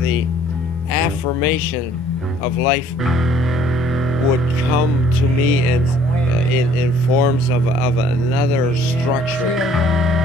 the affirmation of life would come to me in forms of another structure.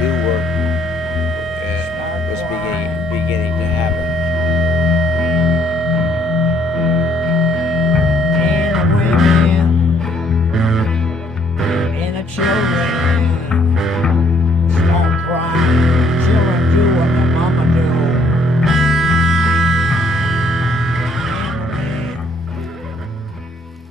New work was beginning to happen. And the women and the children start crying. Children do what their mama do.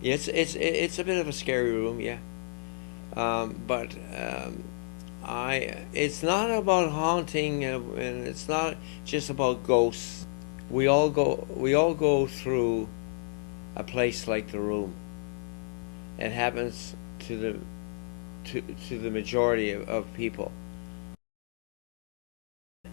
It's a bit of a scary room, yeah. But it's not about haunting, and it's not just about ghosts. We all go through a place like the room. It happens to the majority of people.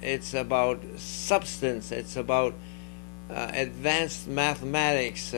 It's about substance. It's about advanced mathematics,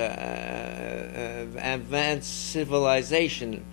advanced civilization.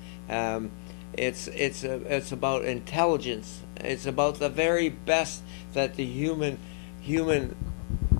It's about intelligence. It's about the very best that the human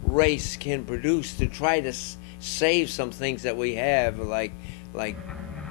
race can produce to try to save some things that we have, like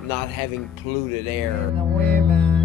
not having polluted air. And the women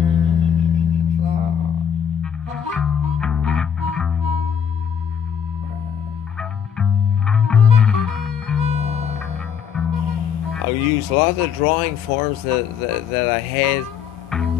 I use a lot of the drawing forms that I had,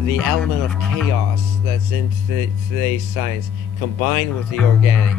the element of chaos that's in today's science, combined with the organic.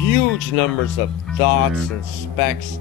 Huge numbers of dots and specks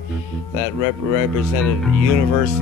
that represented the universe.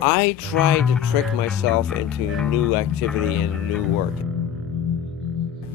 I tried to trick myself into new activity and new work.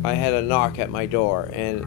I had a knock at my door, and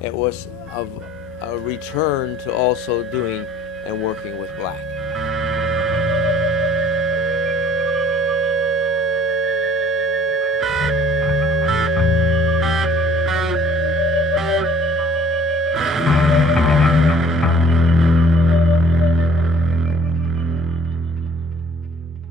it was a return to also doing and working with black.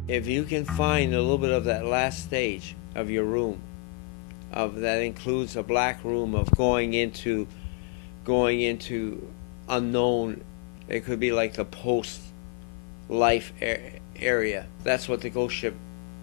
If you can find a little bit of that last stage of your room, that includes a black room of going into unknown, it could be like the post-life area. That's what the ghost ship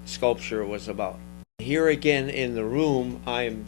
sculpture was about. Here again in the room, I'm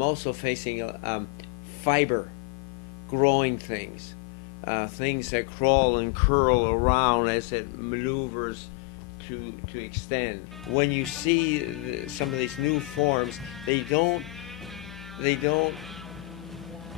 also facing fiber growing things, things that crawl and curl around as it maneuvers to extend. When you see some of these new forms, they don't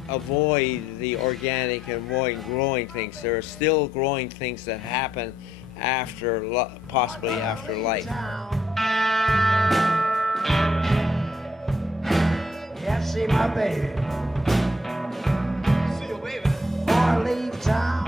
avoid the organic and avoid growing things. There are still growing things that happen possibly after life. Yeah, see my baby. See you, baby. Before I leave town,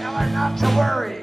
tell her not to worry.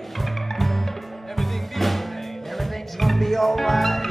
Everything's gonna be all right.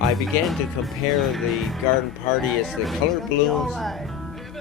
I began to compare the garden party as the colored balloons,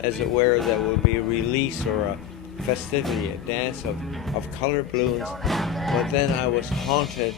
as it were, that would be a release or a festivity, a dance of colored balloons. But then I was haunted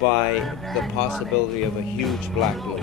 by the possibility of a huge black balloon.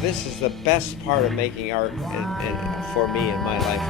This is the best part of making art and for me in my life.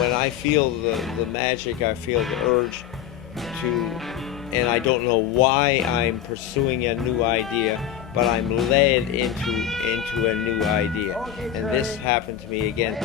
When I feel the magic, I feel the urge to, and I don't know why I'm pursuing a new idea, but I'm led into a new idea. And this happened to me again.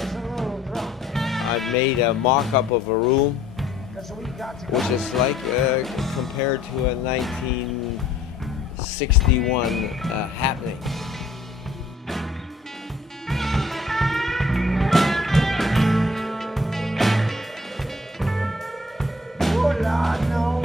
I've made a mock-up of a room, which is like compared to a 1961 happening. Oh, Lord, no.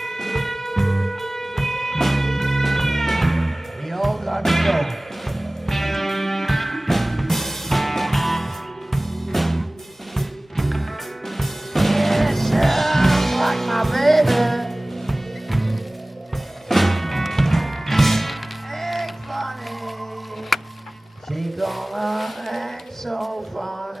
gonna act so funny.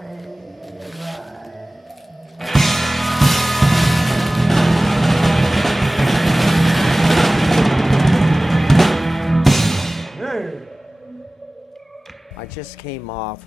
I just came off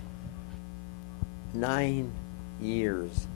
9 years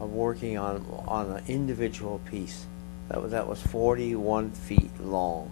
of working on an individual piece that was 41 feet long.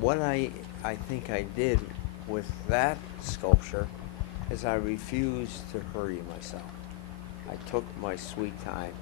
What I think I did with that sculpture is I refused to hurry myself. I took my sweet time.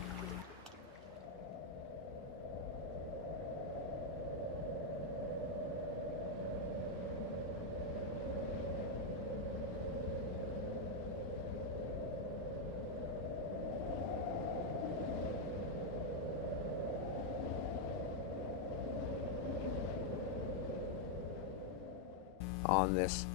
On this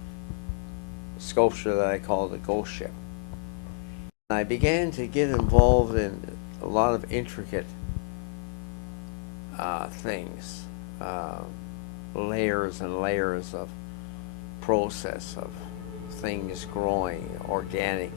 sculpture that I call the ghost ship. I began to get involved in a lot of intricate things, layers and layers of process of things growing, organic.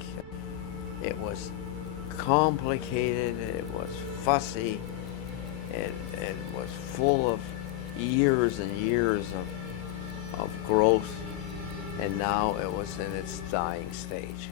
It was complicated, it was fussy, it was full of years and years of growth, and now it was in its dying stage.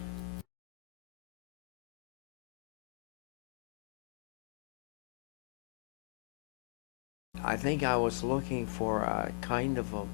I think I was looking for a kind of a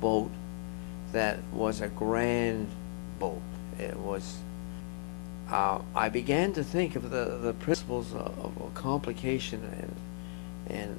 boat that was a grand boat. It was, I began to think of the principles of complication and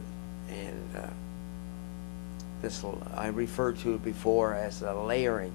this I referred to it before as a layering,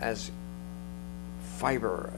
as fiber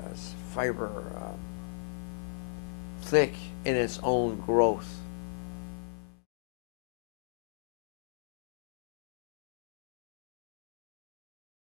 thick in its own growth.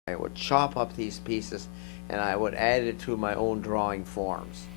I would chop up these pieces and I would add it to my own drawing forms.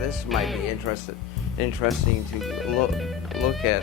This might be interesting to look at,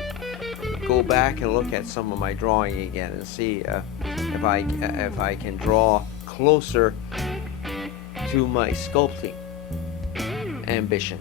go back and look at some of my drawing again and see if I can draw closer to my sculpting ambition.